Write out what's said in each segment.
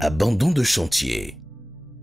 Abandon de chantier,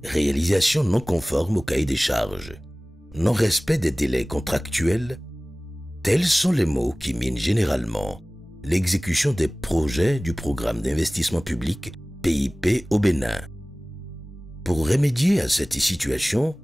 réalisation non conforme au cahier des charges, non-respect des délais contractuels, tels sont les mots qui minent généralement l'exécution des projets du programme d'investissement public PIP au Bénin. Pour remédier à cette situation,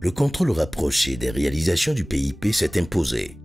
le contrôle rapproché des réalisations du PIP s'est imposé,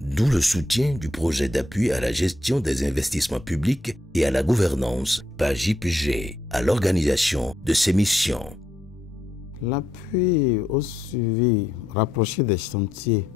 d'où le soutien du projet d'appui à la gestion des investissements publics et à la gouvernance PAGIP-G, à l'organisation de ces missions. L'appui au suivi rapproché des chantiers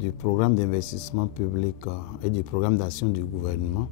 du programme d'investissement public et du programme d'action du gouvernement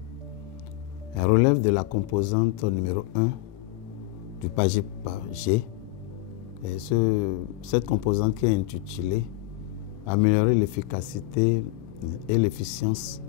relève de la composante numéro 1 du PAGIP-G. Cette composante qui est intitulée « Améliorer l'efficacité et l'efficience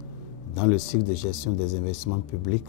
dans le cycle de gestion des investissements publics »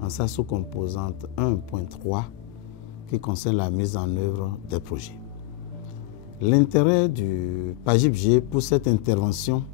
en sa sous-composante 1.3 qui concerne la mise en œuvre des projets. L'intérêt du PAGIP-G pour cette intervention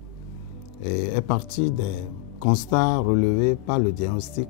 est parti des constats relevés par le diagnostic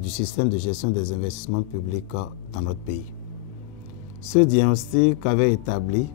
du système de gestion des investissements publics dans notre pays. Ce diagnostic avait établi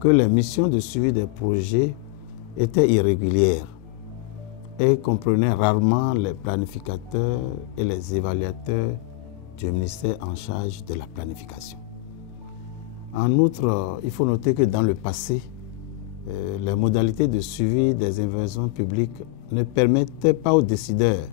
que les missions de suivi des projets étaient irrégulières et comprenaient rarement les planificateurs et les évaluateurs du ministère en charge de la planification. En outre, il faut noter que dans le passé, les modalités de suivi des investissements publics ne permettaient pas aux décideurs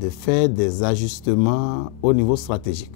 de faire des ajustements au niveau stratégique,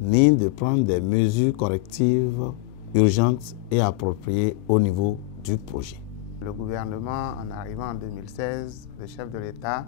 ni de prendre des mesures correctives urgentes et appropriées au niveau du projet. Le gouvernement, en arrivant en 2016, le chef de l'État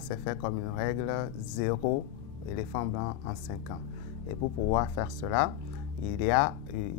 s'est fait comme une règle 0 éléphant blanc en 5 ans. Et pour pouvoir faire cela, il a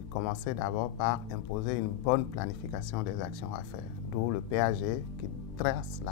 commencé d'abord par imposer une bonne planification des actions à faire, d'où le PAG qui trace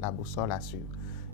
la boussole à suivre.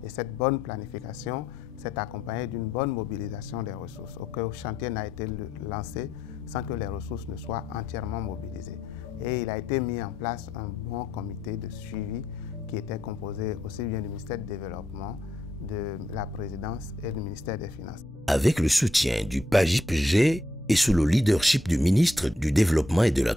Et cette bonne planification s'est accompagnée d'une bonne mobilisation des ressources. Aucun chantier n'a été lancé sans que les ressources ne soient entièrement mobilisées. Et il a été mis en place un bon comité de suivi qui était composé aussi bien du ministère du Développement, de la Présidence et du ministère des Finances. Avec le soutien du PAGIP-G et sous le leadership du ministre du Développement et de la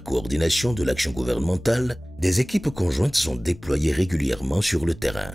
Coordination de l'action gouvernementale, des équipes conjointes sont déployées régulièrement sur le terrain.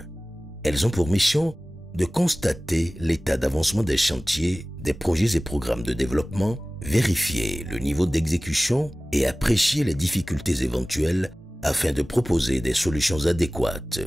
Elles ont pour mission de constater l'état d'avancement des chantiers, des projets et programmes de développement, vérifier le niveau d'exécution et apprécier les difficultés éventuelles afin de proposer des solutions adéquates.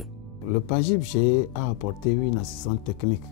Le PAGIP-G a apporté une assistance technique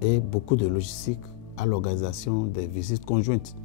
et beaucoup de logistique à l'organisation des visites conjointes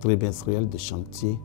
trimestrielles de chantier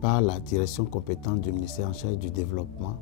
par la direction compétente du ministère en charge du développement,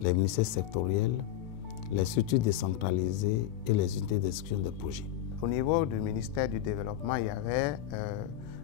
les ministères sectoriels, les structures décentralisées et les unités d'exécution des projets. Au niveau du ministère du Développement, il y avait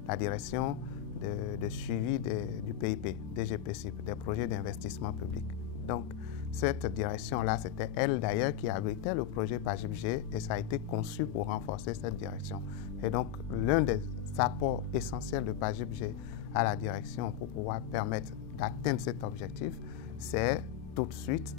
la direction de suivi du PIP, DGPCIP, des projets d'investissement public. Donc, cette direction-là, c'était elle d'ailleurs qui abritait le projet PAGIP-G et ça a été conçu pour renforcer cette direction. Et donc, l'un des apports essentiels de PAGIP-G à la direction pour pouvoir permettre d'atteindre cet objectif, c'est tout de suite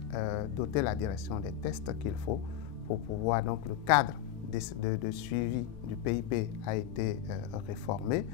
doter la direction des tests qu'il faut pour pouvoir, donc le cadre de suivi du PIP a été réformé.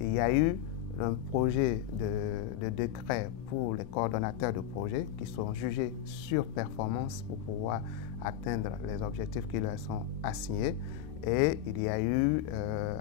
Et il y a eu un projet de décret pour les coordonnateurs de projets qui sont jugés sur performance pour pouvoir atteindre les objectifs qui leur sont assignés. Et il y a eu,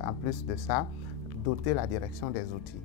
en plus de ça, doter la direction des outils.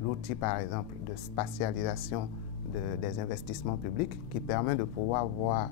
L'outil, par exemple, de spatialisation des investissements publics qui permet de pouvoir voir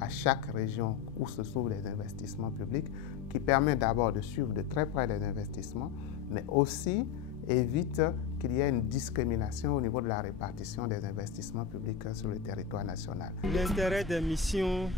à chaque région où se trouvent les investissements publics, qui permet d'abord de suivre de très près les investissements, mais aussi évite qu'il y ait une discrimination au niveau de la répartition des investissements publics sur le territoire national. L'intérêt des missions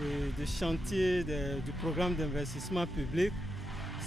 de chantier du programme d'investissement public,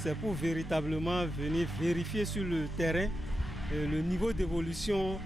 c'est pour véritablement venir vérifier sur le terrain le niveau d'évolution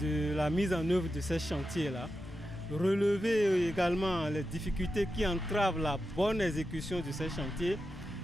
de la mise en œuvre de ces chantiers-là, relever également les difficultés qui entravent la bonne exécution de ces chantiers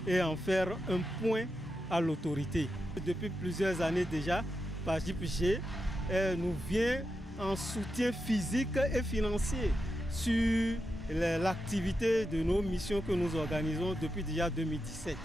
et en faire un point à l'autorité. Depuis plusieurs années déjà, PAGIP-G nous vient en soutien physique et financier sur l'activité de nos missions que nous organisons depuis déjà 2017.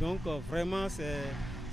Donc vraiment c'est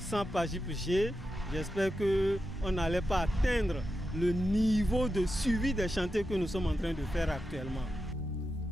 sans PAGIP-G. J'espère qu'on n'allait pas atteindre le niveau de suivi des chantiers que nous sommes en train de faire actuellement.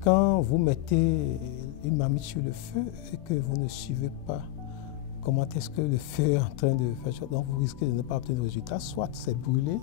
Quand vous mettez une marmite sur le feu et que vous ne suivez pas comment est-ce que le feu est en train de faire, donc vous risquez de ne pas obtenir de résultat, soit c'est brûlé,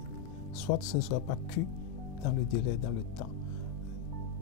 soit ce ne sera pas cuit dans le délai, dans le temps.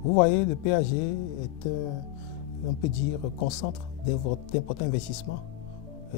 Vous voyez, le PAG est, on peut dire, concentre d'importants investissements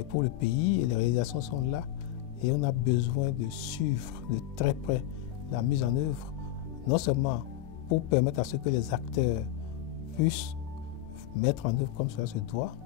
pour le pays et les réalisations sont là. Et on a besoin de suivre de très près la mise en œuvre, non seulement pour permettre à ce que les acteurs puissent mettre en œuvre comme cela se doit,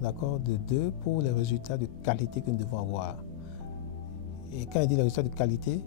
d'accord, de deux, pour les résultats de qualité que nous devons avoir. Et quand on dit les résultats de qualité,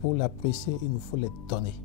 pour l'apprécier, il nous faut les données.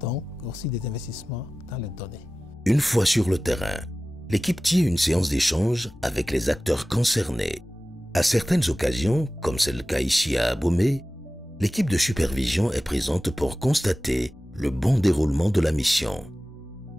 Donc aussi des investissements dans les données. Une fois sur le terrain, l'équipe tient une séance d'échange avec les acteurs concernés. À certaines occasions, comme c'est le cas ici à Abomey, l'équipe de supervision est présente pour constater le bon déroulement de la mission.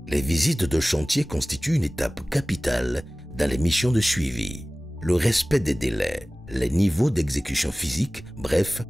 Les visites de chantier constituent une étape capitale dans les missions de suivi. Le respect des délais, les niveaux d'exécution physique, bref,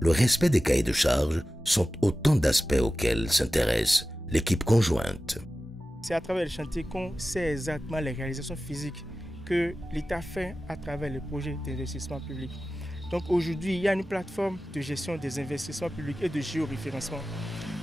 le respect des cahiers de charges sont autant d'aspects auxquels s'intéresse l'équipe conjointe. C'est à travers le chantier qu'on sait exactement les réalisations physiques que l'État fait à travers les projets d'investissement public. Donc aujourd'hui, il y a une plateforme de gestion des investissements publics et de géoréférencement.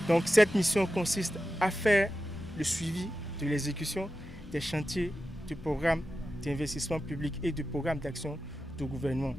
Donc cette mission consiste à faire le suivi de l'exécution des chantiers du programme d'investissement public et du programme d'action du gouvernement.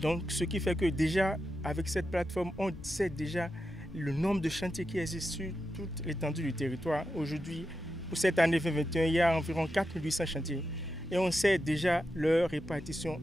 Donc ce qui fait que déjà, avec cette plateforme, on sait déjà le nombre de chantiers qui existent sur toute l'étendue du territoire. Aujourd'hui, pour cette année 2021, il y a environ 4800 chantiers. Et on sait déjà leur répartition.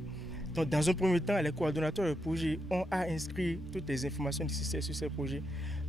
Donc, dans un premier temps, les coordonnateurs de projet ont à inscrire toutes les informations nécessaires sur ces projets.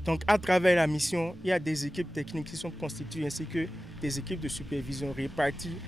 Donc, à travers la mission, il y a des équipes techniques qui sont constituées ainsi que des équipes de supervision réparties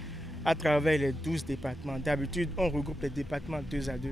à travers les 12 départements. D'habitude, on regroupe les départements 2 à 2.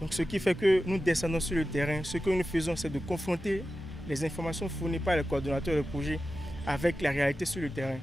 Donc, ce qui fait que nous descendons sur le terrain. Ce que nous faisons, c'est de confronter les informations fournies par les coordonnateurs de projet avec la réalité sur le terrain.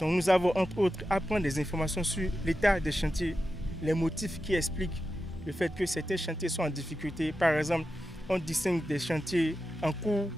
Donc nous avons entre autres à prendre des informations sur l'état des chantiers, les motifs qui expliquent le fait que certains chantiers sont en difficulté. Par exemple, on distingue des chantiers en cours,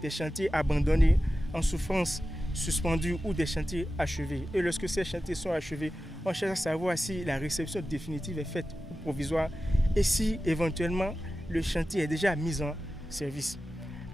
des chantiers abandonnés, en souffrance, suspendus ou des chantiers achevés. Et lorsque ces chantiers sont achevés, on cherche à savoir si la réception définitive est faite ou provisoire et si éventuellement le chantier est déjà mis en service.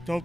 Donc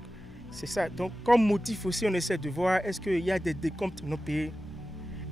c'est ça. Donc comme motif aussi, on essaie de voir est-ce qu'il y a des décomptes non payés.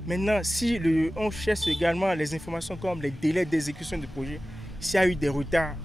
Maintenant, si on cherche également les informations comme les délais d'exécution du projet, s'il y a eu des retards.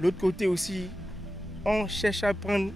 L'autre côté aussi, on cherche à prendre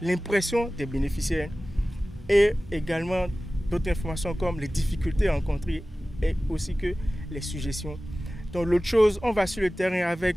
l'impression des bénéficiaires et également d'autres informations comme les difficultés rencontrées et aussi que les suggestions. Donc l'autre chose, on va sur le terrain avec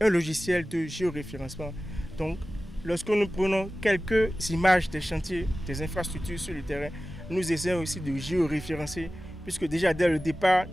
un logiciel de géoréférencement. Donc lorsque nous prenons quelques images des chantiers, des infrastructures sur le terrain, nous essayons aussi de géoréférencer, puisque déjà dès le départ,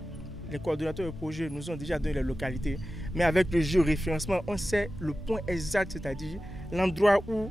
les coordonnateurs de projet nous ont déjà donné les localités. Mais avec le géoréférencement, on sait le point exact, c'est-à-dire l'endroit où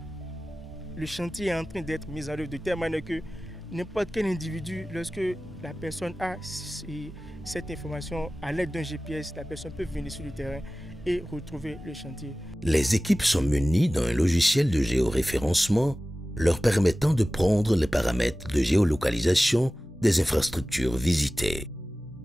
le chantier est en train d'être mis en œuvre, de telle manière que n'importe quel individu, lorsque la personne a cette information à l'aide d'un GPS, la personne peut venir sur le terrain et retrouver le chantier. Les équipes sont munies d'un logiciel de géoréférencement leur permettant de prendre les paramètres de géolocalisation des infrastructures visitées.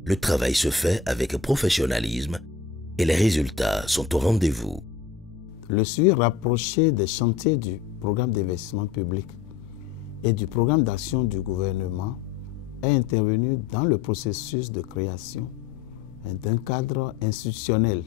Le travail se fait avec professionnalisme et les résultats sont au rendez-vous. Le suivi rapproché des chantiers du programme d'investissement public et du programme d'action du gouvernement est intervenu dans le processus de création d'un cadre institutionnel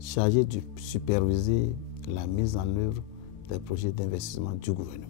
chargé de superviser la mise en œuvre des projets d'investissement du gouvernement.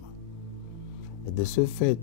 Et de ce fait,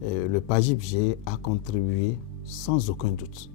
le PAGIP-G a contribué sans aucun doute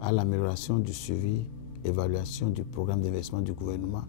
à l'amélioration du suivi, évaluation du programme d'investissement du gouvernement,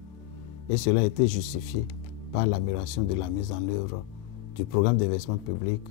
et cela a été justifié par l'amélioration de la mise en œuvre du programme d'investissement public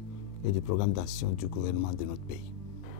et du programme d'action du gouvernement de notre pays.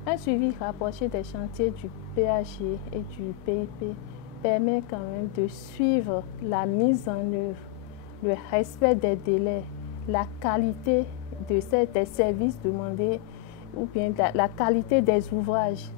Un suivi rapproché des chantiers du PAG et du PIP permet quand même de suivre la mise en œuvre, le respect des délais, la qualité des services demandés ou bien la qualité des ouvrages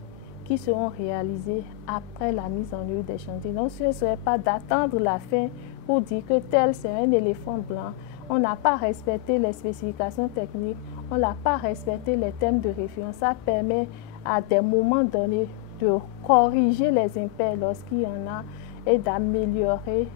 qui seront réalisés après la mise en œuvre des chantiers. Donc ce ne serait pas d'attendre la fin pour dire que tel c'est un éléphant blanc, on n'a pas respecté les spécifications techniques, on n'a pas respecté les thèmes de référence. Ça permet à des moments donnés de corriger les impairs lorsqu'il y en a et d'améliorer,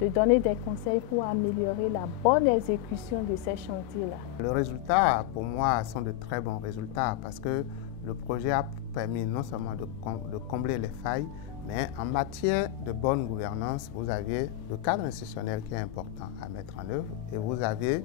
de donner des conseils pour améliorer la bonne exécution de ces chantiers-là. Les résultats, pour moi, sont de très bons résultats parce que le projet a permis non seulement de combler les failles, mais en matière de bonne gouvernance, vous aviez le cadre institutionnel qui est important à mettre en œuvre et vous avez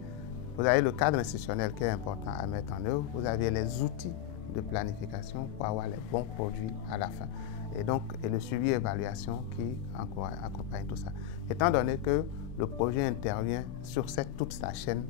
le cadre institutionnel qui est important à mettre en œuvre, vous avez les outils de planification pour avoir les bons produits à la fin. Et donc, le suivi et évaluation qui accompagne tout ça. Étant donné que le projet intervient sur toute sa chaîne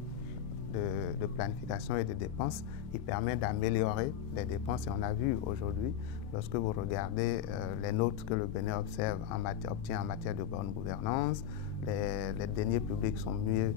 de planification et de dépenses, il permet d'améliorer les dépenses. Et on a vu aujourd'hui, lorsque vous regardez les notes que le Bénin obtient en matière de bonne gouvernance, les deniers publics sont mieux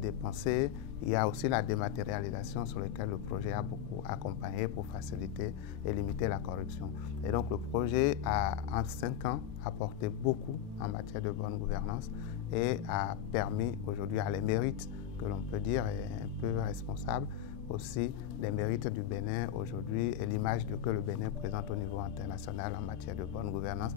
dépensés. Il y a aussi la dématérialisation sur laquelle le projet a beaucoup accompagné pour faciliter et limiter la corruption. Et donc le projet a, en 5 ans, apporté beaucoup en matière de bonne gouvernance et a permis aujourd'hui à les mérites que l'on peut dire est un peu responsable aussi des mérites du Bénin aujourd'hui et l'image que le Bénin présente au niveau international en matière de bonne gouvernance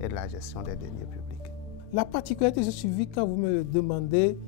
et de la gestion des deniers publics. La particularité, je suis quand vous me demandez,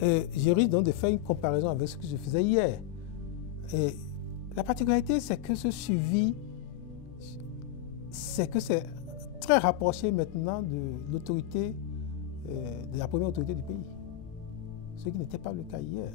je risque donc de faire une comparaison avec ce que je faisais hier. Et la particularité, c'est que ce suivi, c'est très rapproché maintenant de l'autorité, de la première autorité du pays. Ce qui n'était pas le cas hier.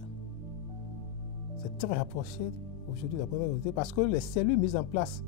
C'est très rapproché aujourd'hui de la première autorité parce que les cellules mises en place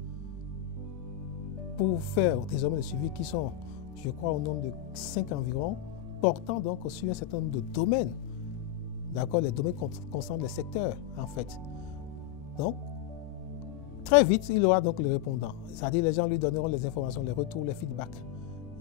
pour faire désormais le suivi qui sont, je crois, au nombre de 5 environ, portant donc sur un certain nombre de domaines. D'accord, les domaines concernent les secteurs, en fait. Donc, très vite, il aura donc le répondant. C'est-à-dire, les gens lui donneront les informations, les retours, les feedbacks.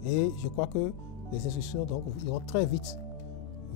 Et je crois que les institutions donc, iront très vite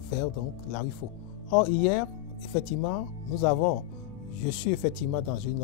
vers donc, là où il faut. Or, hier, effectivement, je suis effectivement dans une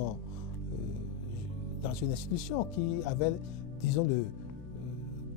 institution qui avait, disons,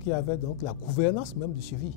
qui avait donc la gouvernance même du suivi.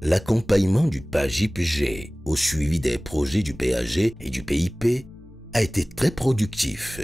L'accompagnement du PAJIP-G au suivi des projets du PAG et du PIP a été très productif.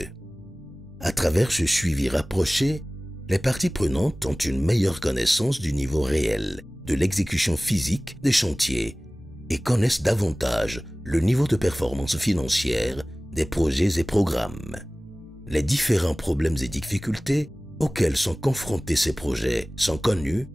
À travers ce suivi rapproché, les parties prenantes ont une meilleure connaissance du niveau réel de l'exécution physique des chantiers et connaissent davantage le niveau de performance financière des projets et programmes. Les différents problèmes et difficultés auxquels sont confrontés ces projets sont connus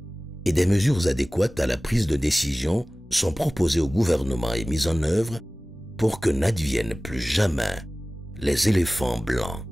et des mesures adéquates à la prise de décision sont proposées au gouvernement et mises en œuvre pour que n'adviennent plus jamais les éléphants blancs.